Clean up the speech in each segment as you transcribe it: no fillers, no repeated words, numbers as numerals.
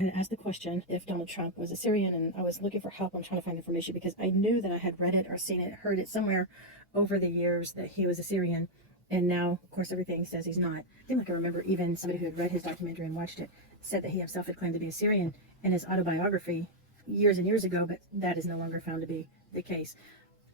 And asked the question if Donald Trump was Assyrian, and I was looking for help. I'm trying to find information because I knew that I had read it or seen it, heard it somewhere over the years that he was Assyrian. And now, of course, everything says he's not. I think like I remember even somebody who had read his documentary and watched it said that he himself had claimed to be Assyrian in his autobiography years and years ago, but that is no longer found to be the case.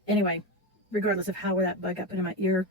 Anyway, regardless of how that bug got put in my ear,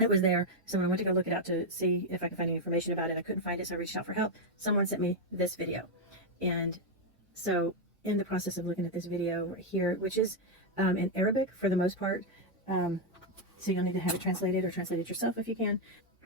it was there. So when I went to go look it out to see if I could find any information about it, I couldn't find it, so I reached out for help. Someone sent me this video. And so in the process of looking at this video right here, which is in Arabic for the most part, so you'll need to have it translated or translate it yourself if you can.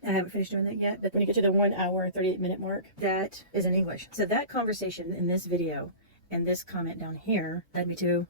I haven't finished doing that yet, but when you get to the 1 hour, 38-minute mark, that is in English. So that conversation in this video and this comment down here led me to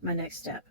my next step.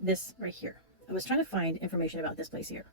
This right here. I was trying to find information about this place here.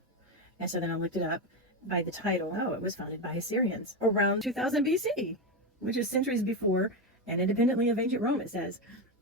And so then I looked it up by the title. Oh, it was founded by Assyrians around 2000 BC, which is centuries before and independently of ancient Rome, it says.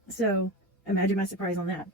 So imagine my surprise on that.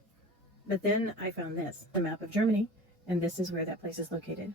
But then I found this, the map of Germany, and this is where that place is located.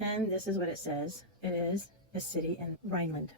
And this is what it says. It is a city in Rhineland.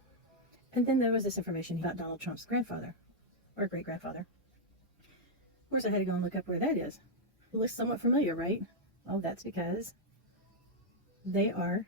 And then there was this information about Donald Trump's grandfather, or great-grandfather. Of course, I had to go and look up where that is. It looks somewhat familiar, right? Oh, that's because they are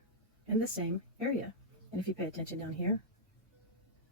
in the same area. And if you pay attention down here,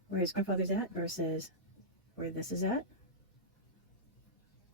where his grandfather's at versus where this is at,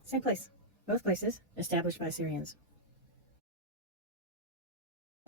same place. Both places established by Assyrians.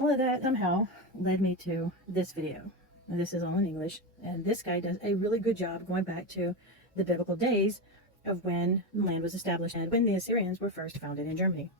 All of that somehow led me to this video. And this is all in English. And this guy does a really good job going back to the biblical days of when the land was established and when the Assyrians were first founded in Germany.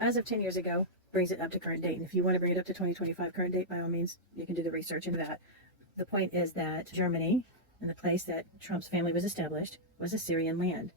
As of 10 years ago, brings it up to current date. And if you want to bring it up to 2025 current date, by all means, you can do the research into that. The point is that Germany, and the place that Trump's family was established, was Assyrian land.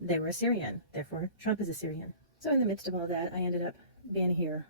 They were Assyrian, therefore Trump is Assyrian. So in the midst of all that, I ended up being here.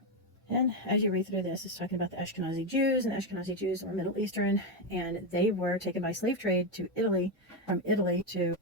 And as you read through this, it's talking about the Ashkenazi Jews, and the Ashkenazi Jews were Middle Eastern, and they were taken by slave trade to Italy, from Italy to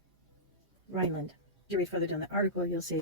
Rhineland. If you read further down the article, you'll see.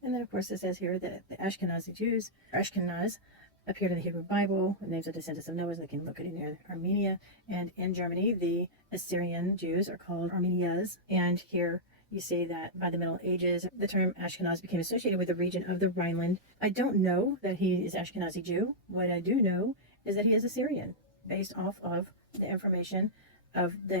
And then, of course, it says here that the Ashkenazi Jews, Ashkenaz, appeared in the Hebrew Bible, the names of descendants of Noah, they can look at it in Armenia. And in Germany, the Assyrian Jews are called Armenias. And here you see that by the Middle Ages, the term Ashkenaz became associated with the region of the Rhineland. I don't know that he is Ashkenazi Jew. What I do know is that he is Assyrian, based off of the information of the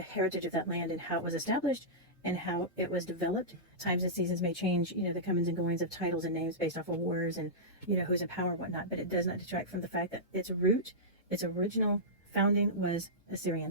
heritage of that land and how it was established and how it was developed. Times and seasons may change, the comings and goings of titles and names based off of wars and, who's in power and whatnot, but it does not detract from the fact that its root, its original founding was Assyrian.